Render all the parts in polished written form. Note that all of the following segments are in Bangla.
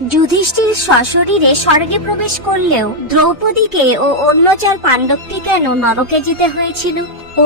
যুধিষ্ঠির সশরীরে স্বর্গে প্রবেশ করলেও দ্রৌপদীকে ও অন্য 4 পাণ্ডবকে কেন নরকে যেতে হয়েছিল?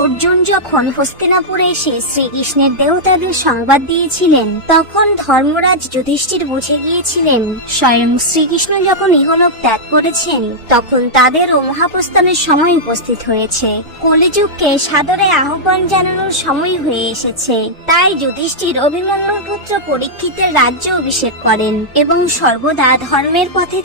অর্জুন যখন হস্তিনাপুরে এসে শ্রীকৃষ্ণের দেহত্যাগের সংবাদ দিয়েছিলেন, তখন ধর্মরাজ যুধিষ্ঠির বুঝে গিয়েছিলেন স্বয়ং শ্রীকৃষ্ণ যখন ইহলোক ত্যাগ করেছেন, তখন তাদেরও মহাপ্রস্থানের সময় উপস্থিত হয়েছে। কলিযুগকে সাদরে আহ্বান জানানোর সময় হয়ে এসেছে। তাই যুধিষ্ঠির অভিমন্যুর পুত্র পরীক্ষিতের রাজ্য অভিষেক করেন এবং সর্বদা ধর্মের পথে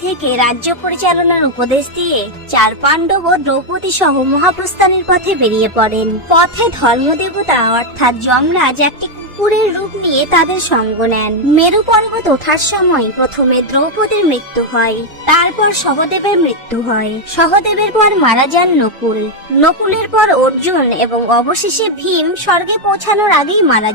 থেকে রাজ্য পরিচালনার উপদেশ দিয়ে 4 পাণ্ডব ও দ্রৌপদী সহ মহাপ্রস্থানের পথে বেরিয়ে পড়েন। পথে ধর্মদেবতা অর্থাৎ যমরাজ একটি কুকুরের রূপ নিয়ে তাদের সঙ্গ নেন। মেরু পর্বত ওঠার সময় প্রথমে দ্রৌপদীর মৃত্যু হয়, তারপর সহদেবের মৃত্যু হয়। সহদেবের পর মারা যান নকুল, নকুলের পর অর্জুন এবং অবশেষে ভীম স্বর্গে পৌঁছানোর আগেই মারা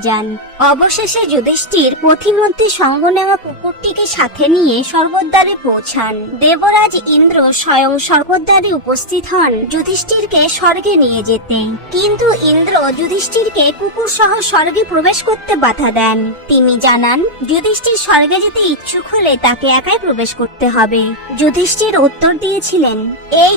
যান। অবশেষে যুধিষ্ঠির পথিমধ্যে সঙ্গ নেওয়া কুকুরটিকে সাথে নিয়ে স্বর্গদ্বারে পৌঁছান। দেবরাজ ইন্দ্র স্বয়ং স্বর্গদ্বারে উপস্থিত হন যুধিষ্ঠিরকে স্বর্গে নিয়ে যেতে, কিন্তু ইন্দ্র যুধিষ্ঠিরকে কুকুর সহ স্বর্গে প্রবেশ করতে বাধা দেন। তিনি জানান যুধিষ্ঠির স্বর্গে যেতে ইচ্ছুক হলে তাকে একাই প্রবেশ করতে হবে। যুধিষ্ঠির উত্তর দিয়েছিলেন, এই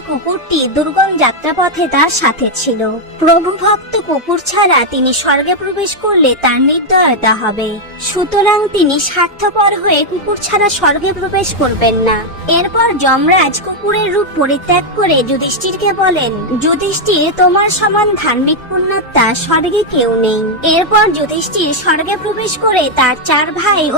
কুকুরটি দুর্গম যাত্রাপথে তার সাথে ছিল। প্রভু ভক্ত কুকুর ছাড়া তিনি স্বর্গে প্রবেশ করলে তার নির্দয়তা হবে, সুতরাং তিনি স্বার্থপর হয়ে কুকুর ছাড়া স্বর্গে প্রবেশ করবেন না। এরপর যমরাজ কুকুরের রূপ পরিত্যাগ করে যুধিষ্ঠিরকে বলেন, যুধিষ্ঠির, তোমার সমান ধার্মিক পুণ্যাত্মা স্বর্গে কেউ নেই। এরপর যুধিষ্ঠির স্বর্গে প্রবেশ করে তার 4 ভাই ও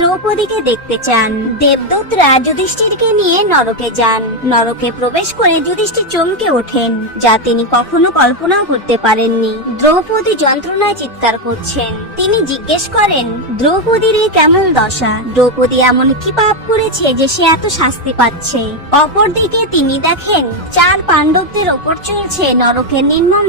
দ্রৌপদীকে দেখতে চান। দেবদূতরা যুধিষ্ঠিরকে নিয়ে নরকে যান। নরকে প্রবেশ করে যুধিষ্ঠির চমকে ওঠেন, যা তিনি কখনো কল্পনাও করতে পারেননি। দ্রৌপদী যন্ত্রণায় চিৎকার করছেন। তিনি জিজ্ঞেস করেন, দ্রৌপদীর এই কেমন দশা? দ্রৌপদী এমন কি পাপ করেছে যে সে এত শাস্তি পাচ্ছে? অপরদিকে তিনি দেখেন 4 পাণ্ডবদের ওপর চলছে নরকের নির্মম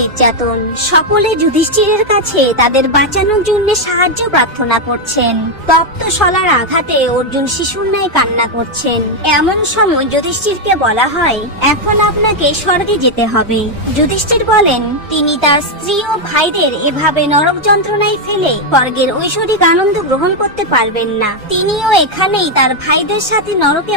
নির্যাতন। সকলে যুধিষ্ঠিরের কাছে তাদের বাঁচানোর জন্য সাহায্য প্রার্থনা করছেন। তপ্ত শলার আঘাতে অর্জুন শিশুর ন্যায় কান্না করছেন। এমন সময় যুধিষ্ঠিরকে বলা হয়, এখন আপনাকে স্বর্গে যেতে হবে। যুধিষ্ঠির বলেন, তিনি তার স্ত্রী ও ভাইদের এভাবে নরক যন্ত্রণায় ফেলে স্বর্গের ঐশ্বরিক আনন্দ গ্রহণ করতে পারবেন না। তিনিও এখানেই তার ভাইদের সাথে নরকে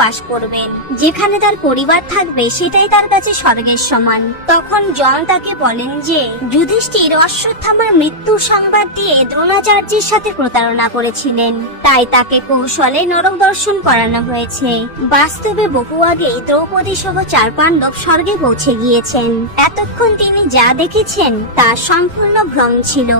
বাস করবেন। যেখানে তার পরিবার থাকবে সেটাই তার কাছে স্বর্গের সমান। তখন যম তাকে বলেন যে যুধিষ্ঠির অশ্বত্থামার মৃত্যুর সংবাদ দিয়ে দ্রোণাচার্যের সাথে প্রতারণা করেছিলেন, তাই তাকে কৌশলে নরক দর্শন করানো হয়েছে। বাস্তবে বহু আগেই দ্রৌপদী সহ 4 পাণ্ডব স্বর্গে পৌঁছে গিয়েছেন। এতক্ষণ তিনি যা দেখেছেন তা সম্পূর্ণ ভ্রম ছিল।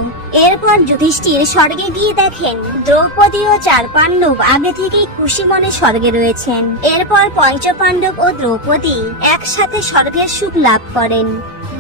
এরপর যুধিষ্ঠির স্বর্গে গিয়ে দেখেন দ্রৌপদী ও 4 পাণ্ডব আগে থেকেই খুশি মনে স্বর্গে রয়েছেন। এরপর পঞ্চপাণ্ডব ও দ্রৌপদী একসাথে স্বর্গের সুখ লাভ করেন।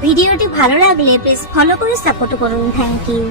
ভিডিওটি ভালো লাগলে প্লিজ ফলো করে সাপোর্ট করুন। Thank you.